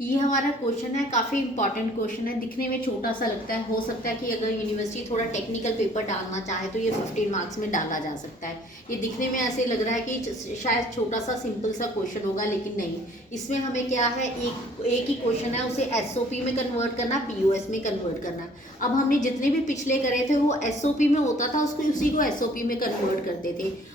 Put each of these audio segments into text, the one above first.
ये हमारा क्वेश्चन है, काफ़ी इंपॉर्टेंट क्वेश्चन है। दिखने में छोटा सा लगता है, हो सकता है कि अगर यूनिवर्सिटी थोड़ा टेक्निकल पेपर डालना चाहे तो ये 15 मार्क्स में डाला जा सकता है। ये दिखने में ऐसे लग रहा है कि शायद छोटा सा सिंपल सा क्वेश्चन होगा, लेकिन नहीं। इसमें हमें क्या है, एक ही क्वेश्चन है, उसे एसओपी में कन्वर्ट करना, पीओएस में कन्वर्ट करना। अब हमने जितने भी पिछले करे थे वो एसओपी में होता था, उसको उसी को एसओपी में कन्वर्ट करते थे।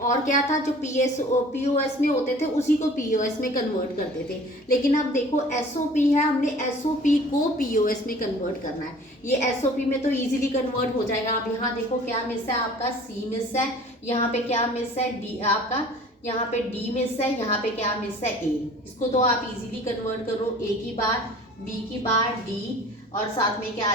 और क्या था, जो पीओएस में होते थे उसी को पीओएस में कन्वर्ट करते थे। लेकिन अब देखो एसओपी है, हमने एसओपी को पीओएस में कन्वर्ट करना है। ये एसओपी में तो इजीली कन्वर्ट हो जाएगा। अब यहाँ देखो क्या मिस है, आपका सी मिस है, यहाँ पे क्या मिस है, डी आपका, यहाँ पे डी मिस है, यहाँ पे क्या मिस है, ए। इसको तो आप इजीली कन्वर्ट करो, ए की बार, बी की बार, डी, और साथ में क्या आ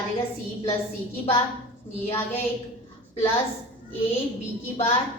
जाएगा, सी प्लस सी की बार, ये आ गया एक, प्लस ए बी की बार,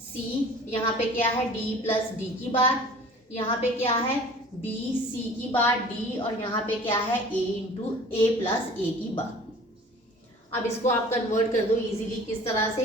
सी, यहाँ पे क्या है, डी प्लस डी की बार, यहाँ पे क्या है, बी सी की बार, डी, और यहाँ पे क्या है, ए इंटू ए प्लस ए की बार। अब इसको आप कन्वर्ट कर दो इजीली। किस तरह से,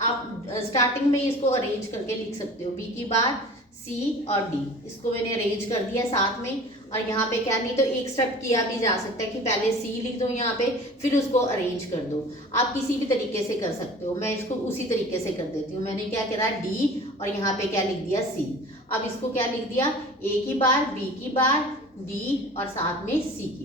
आप स्टार्टिंग में इसको अरेंज करके लिख सकते हो, बी की बार, सी और डी, इसको मैंने अरेंज कर दिया साथ में। और यहाँ पे क्या, नहीं तो एक स्टेप किया भी जा सकता है कि पहले सी लिख दो यहाँ पे, फिर उसको अरेंज कर दो। आप किसी भी तरीके से कर सकते हो, मैं इसको उसी तरीके से कर देती हूँ। मैंने क्या करा, डी और यहाँ पे क्या लिख दिया, सी। अब इसको क्या लिख दिया, ए की बार, बी की बार, डी और साथ में सी की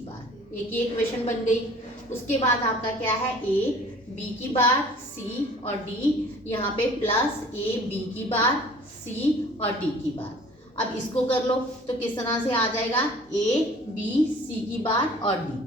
बार, एक ही इक्वेशन बन गई। उसके बाद आपका क्या है, ए बी की बार, सी और डी, यहाँ पे प्लस ए बी की बार, सी और डी की बार। अब इसको कर लो तो किस तरह से आ जाएगा, ए बी सी की बार और डी।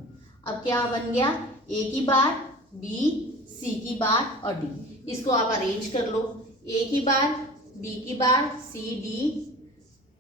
अब क्या बन गया, ए की बार, बी सी की बार और डी। इसको आप अरेंज कर लो, ए की बार, बी की बार, सी डी,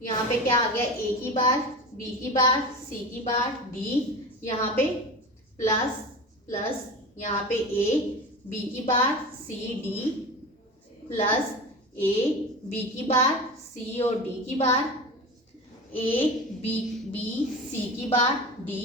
यहाँ पे क्या आ गया, ए की बार, बी की बार, सी की बार, डी, यहाँ पे प्लस प्लस, यहाँ पे ए बी की बार, C D, plus A B की बार, सी और डी की बार, ए बी बी सी की बार, डी।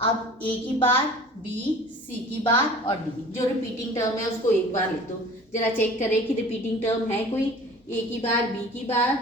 अब ए की बार, बी सी की बार और डी। जो रिपीटिंग टर्म है उसको एक बार लिख दो, जरा चेक करें कि रिपीटिंग टर्म है कोई। ए की बार, बी की बार,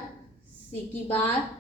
सी की बार,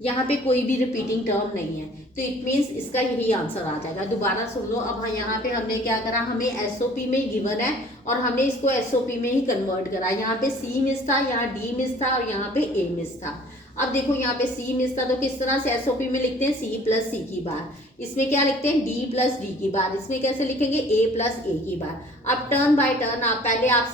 यहाँ पे कोई भी रिपीटिंग टर्म नहीं है, तो इट मीन्स इसका यही आंसर आ जाएगा। दोबारा सुन लो। अब यहाँ पे हमने क्या करा, हमें एसओपी में गिवन है और हमने इसको एसओपी में ही कन्वर्ट करा। यहाँ पे सी मिस था, यहाँ डी मिस था और यहाँ पे ए मिस था। अब देखो यहाँ पे सी मिस था तो किस तरह से एसओपी में लिखते हैं, सी प्लस सी की बार। इसमें क्या लिखते हैं, डी प्लस डी की बार। इसमें कैसे लिखेंगे, ए प्लस ए की बार। अब टर्न बाय टर्न आप पहले आप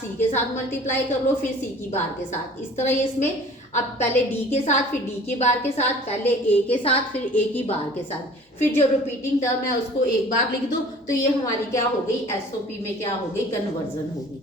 सी के साथ मल्टीप्लाई कर लो, फिर सी की बार के साथ। इस तरह इसमें अब पहले डी के साथ, फिर डी की बार के साथ, पहले ए के साथ, फिर ए की बार के साथ, फिर जो रिपीटिंग टर्म है उसको एक बार लिख दो। तो ये हमारी क्या हो गई, एसओपी में क्या हो गई, कन्वर्जन होगी।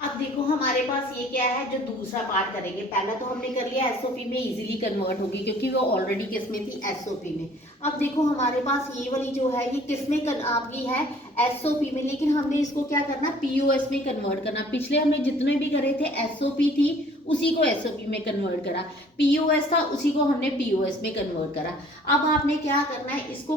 अब देखो हमारे पास ये क्या है, जो दूसरा पार्ट करेंगे। पहला तो हमने कर लिया एसओपी में इजीली कन्वर्ट होगी, क्योंकि वो ऑलरेडी किस में थी, एसओपी में। अब देखो हमारे पास ये वाली जो है ये किस में आपकी है, एसओपी में, लेकिन हमने इसको क्या करना, पीओएस में कन्वर्ट करना। पिछले हमने जितने भी करे थे एसओपी थी, उसी को एसओपी में कन्वर्ट करा। पीओएस था, उसी को हमने पीओएस में कन्वर्ट करा। अब आपने क्या करना है, इसको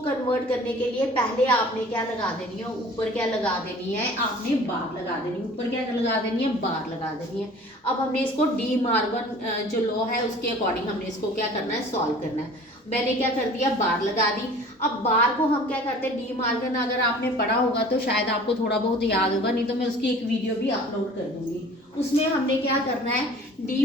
कन्वर्ट करने के लिए पहले आपने क्या लगा देनी है, ऊपर क्या लगा देनी है, आपने बार लगा देनी है। ऊपर क्या लगा देनी है, बार लगा देनी है। अब हमने इसको डी मॉर्गन जो लॉ है उसके अकॉर्डिंग हमने इसको क्या करना है, सॉल्व करना है। मैंने क्या कर दिया, बार लगा दी। अब बार को हम क्या करते हैं, डी मॉर्गन अगर आपने पढ़ा होगा तो शायद आपको थोड़ा बहुत याद होगा, नहीं तो मैं उसकी एक वीडियो भी अपलोड कर दूंगी। उसमें हमने क्या करना है, डी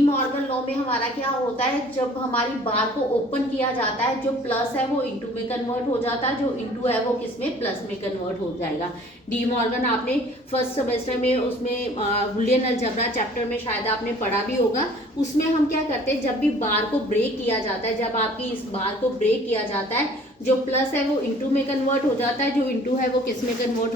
मॉर्गन लॉ में हमारा क्या होता है, जब हमारी बार को ओपन किया जाता है, जो प्लस है वो इंटू में कन्वर्ट हो जाता है, जो इंटू है वो किस में, प्लस में कन्वर्ट हो जाएगा। डी मॉर्गन आपने फर्स्ट सेमेस्टर में उसमें बुलियन अलजेब्रा चैप्टर में शायद आपने पढ़ा भी होगा। उसमें हम क्या करते हैं, जब भी बार को ब्रेक किया जाता है, जब आपकी इस बार को ब्रेक किया जाता है, जो प्लस है वो इंटू में कन्वर्ट हो जाता है, जो इंटू है वो किस में कन्वर्ट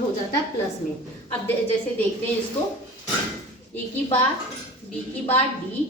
हो जाता है, प्लस में। अब जैसे देखते हैं इसको, ए की बार, बी की बार, डी,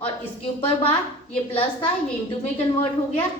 और इसके ऊपर बार, ये प्लस था, ये इंटू में कन्वर्ट हो गया।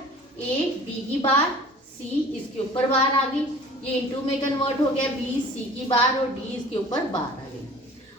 ए बी की बार, सी, इसके ऊपर बार आ गई, ये इंटू में कन्वर्ट हो गया। बी सी की बार और डी इसके ऊपर बार आ गई।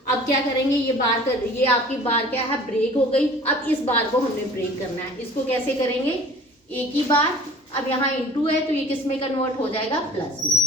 अब क्या करेंगे, ये बार कर, ये आपकी बार क्या है, ब्रेक हो गई। अब इस बार को हमने ब्रेक करना है। इसको कैसे करेंगे, ए की बार, अब यहाँ इंटू है तो ये किस में कन्वर्ट हो जाएगा, प्लस में।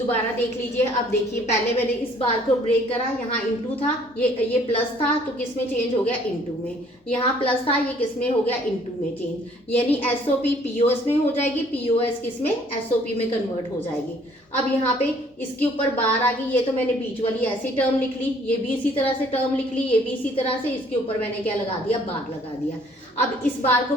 दोबारा देख लीजिए। अब देखिए पहले मैंने इस बार को ब्रेक करा, यहाँ इनटू था, ये प्लस था तो किस में चेंज हो गया, इनटू में। यहाँ प्लस था, ये किस में हो गया, इनटू में चेंज, यानी एसओपी पीओएस में हो जाएगी, पीओएस किस में, एसओपी में कन्वर्ट हो जाएगी। अब यहाँ पे इसके ऊपर बार आ गई, ये तो मैंने बीच वाली ऐसी टर्म लिख ली, ये भी इसी तरह से टर्म लिख ली, ये भी इसी तरह से, इसके ऊपर मैंने क्या लगा दिया, बार लगा दिया। अब इस बार को,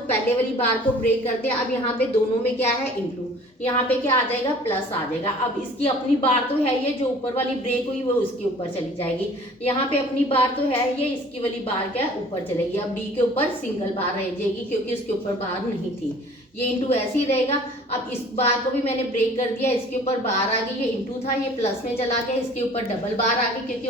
पहले वाली बार को ब्रेक कर दिया। अब यहाँ पे दोनों में क्या है, इनटू, यहाँ पे क्या आ जाएगा, प्लस आ जाएगा। अब इसकी अपनी बार तो है ये, जो ऊपर वाली ब्रेक हुई वो उसके ऊपर चली जाएगी। यहाँ पे अपनी बार तो है ये, इसकी वाली बार क्या है, ऊपर चलेगी। अब बी के ऊपर सिंगल बार रह जाएगी क्योंकि उसके ऊपर बार नहीं थी, ये इंटू ऐसे ही रहेगा। अब इस बार को भी मैंने ब्रेक कर दिया, इसके ऊपर बार आ गई, ये इंटू था, ये प्लस में चला गया, इसके ऊपर डबल बार आ गई क्योंकि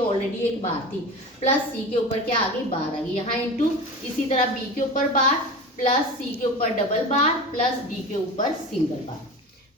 ऑलरेडी एक बार थी, प्लस सी के ऊपर क्या आ गई, बार आ गई, यहाँ इंटू। इसी तरह बी के ऊपर बार, प्लस सी के ऊपर डबल बार, प्लस डी के ऊपर सिंगल बार।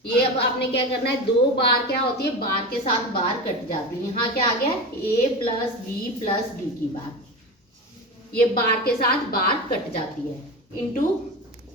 ये अब आपने क्या करना है, दो बार क्या होती है, बार के साथ बार कट जाती है। यहाँ क्या आ गया, ए प्लस बी प्लस डी की बार, ये बार के साथ बार कट जाती है, इंटू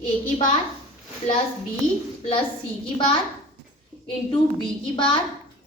ए की बार प्लस बी प्लस सी की बार इंटू बी की बार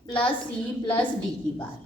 प्लस सी प्लस डी की बार।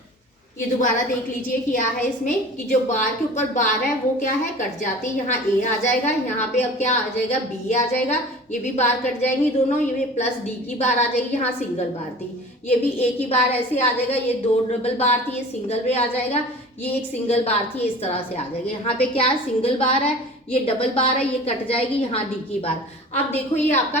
ये दोबारा देख लीजिए क्या है इसमें, कि जो बार के ऊपर बार है वो क्या है, कट जाती है। यहाँ ए आ जाएगा, यहाँ पे अब क्या आ जाएगा, बी आ जाएगा, ये भी बार कट जाएंगी दोनों, ये प्लस डी की बार आ जाएगी, यहाँ सिंगल बार थी, ये भी ए की बार ऐसे आ जाएगा, ये दो डबल बार थी, ये सिंगल में आ जाएगा, ये एक सिंगल बार थी, इस तरह से आ जाएगी। यहाँ पे क्या है, सिंगल बार है, ये डबल बार है, ये कट जाएगी, यहाँ डी की बार। अब देखो ये आपका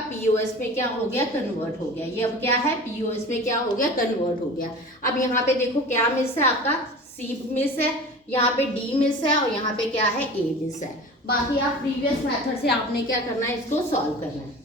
पीओएस में क्या हो गया, कन्वर्ट हो गया, ये अब क्या है, पीओएस में क्या हो गया, कन्वर्ट हो गया। अब यहाँ पे देखो क्या मिस है, आपका सी मिस है, यहाँ पे डी मिस है, और यहाँ पे क्या है, ए मिस है। बाकी आप प्रीवियस मेथड से आपने क्या करना है, इसको सॉल्व करना है।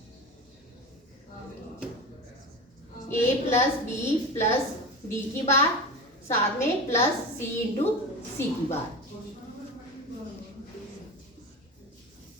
ए प्लस बी प्लस डी की बार, साथ में प्लस सी इंटू सी की बार,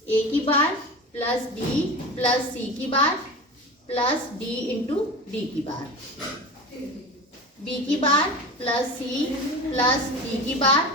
ए की बार प्लस बी प्लस सी की बार प्लस डी इंटू डी की बार, बी की बार प्लस सी प्लस डी की बार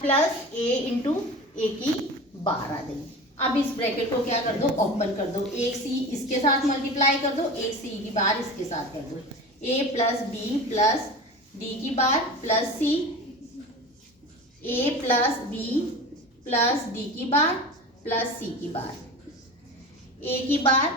प्लस ए इंटू ए की बार आ गई। अब इस ब्रैकेट को क्या कर दो, ओपन कर दो, एक सी इसके साथ मल्टीप्लाई कर दो, एक सी की बार इसके साथ कर दो, ए प्लस बी प्लस डी की बार प्लस सी, ए प्लस बी प्लस डी की बार प्लस सी की बार, ए की बार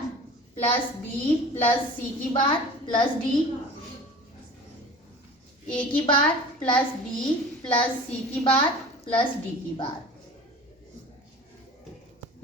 प्लस बी प्लस सी की बार प्लस डी, ए की बार प्लस बी प्लस सी की बार प्लस डी की बार।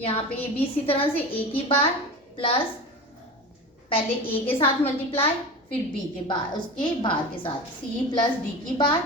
यहाँ पे भी इसी तरह से ए की बार प्लस, पहले ए के साथ मल्टीप्लाई, फिर बी के बार उसके बार के साथ सी प्लस डी की बार,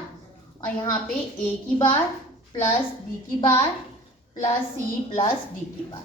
और यहाँ पे ए की बार प्लस बी की बार प्लस सी प्लस डी की बार।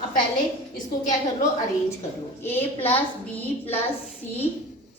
अब पहले इसको क्या कर लो, अरेंज कर लो, A plus B plus C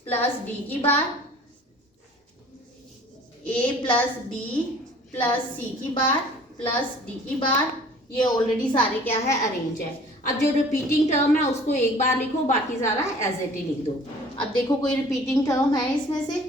plus D की बार, A plus B plus C की बार प्लस डी की बार। ये ऑलरेडी सारे क्या है, अरेंज है। अब जो रिपीटिंग टर्म है उसको एक बार लिखो, बाकी सारा एज इट ही लिख दो। अब देखो कोई रिपीटिंग टर्म है इसमें से,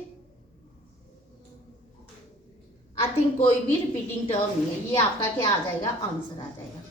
आई थिंक कोई भी रिपीटिंग टर्म नहीं है, ये आपका क्या आ जाएगा, आंसर आ जाएगा।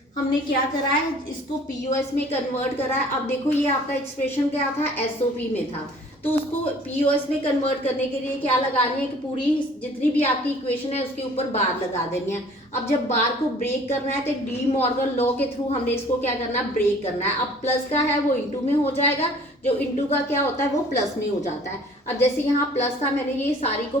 हमने क्या करा है, इसको पीओएस में कन्वर्ट करा है। अब देखो ये आपका एक्सप्रेशन क्या था, एसओपी में था, तो उसको पीओएस में कन्वर्ट करने के लिए क्या लगानी है, कि पूरी जितनी भी आपकी इक्वेशन है उसके ऊपर बार लगा देनी है। अब जब बार को ब्रेक करना है तो एक डी मॉर्गन लॉ के थ्रू हमने इसको क्या करना है, ब्रेक करना है। अब प्लस का है वो इंटू में हो जाएगा, जो इंटू का क्या होता है वो प्लस में हो जाता है। अब जैसे यहाँ प्लस था, मैंने ये सारी को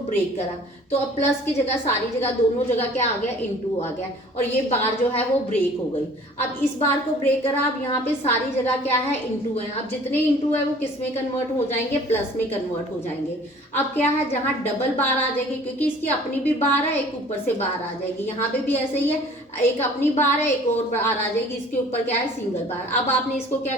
ब्रेक करा, तो अब प्लस की जगह सारी जगह दोनों जगह क्या आ गया, इंटू आ गया, और ये बार जो है वो ब्रेक हो गई। अब इस बार को ब्रेक करा, अब यहाँ पे सारी जगह क्या है, इंटू है। अब जितने इंटू है वो किस में कन्वर्ट हो जाएंगे, प्लस में कन्वर्ट हो जाएंगे। अब क्या है, जहाँ डबल बार आ जाएगी, क्योंकि इसकी अपनी भी बार है, एक ऊपर से बार आ जाएगी, यहाँ पे भी ऐसे ही है, एक अपनी बार है, एक और बार आ जाएगी, इसके ऊपर क्या है, सिंगल बार। अब आपने इसको क्या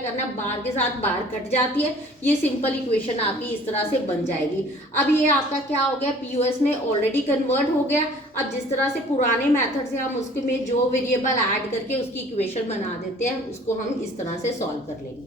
करना है, बार के साथ बार कट जाती आती है, ये सिंपल इक्वेशन आपकी इस तरह से बन जाएगी। अब ये आपका क्या हो गया, पीओएस में ऑलरेडी कन्वर्ट हो गया। अब जिस तरह से पुराने मेथड से हम उसके में जो वेरिएबल ऐड करके उसकी इक्वेशन बना देते हैं, उसको हम इस तरह से सॉल्व कर लेंगे।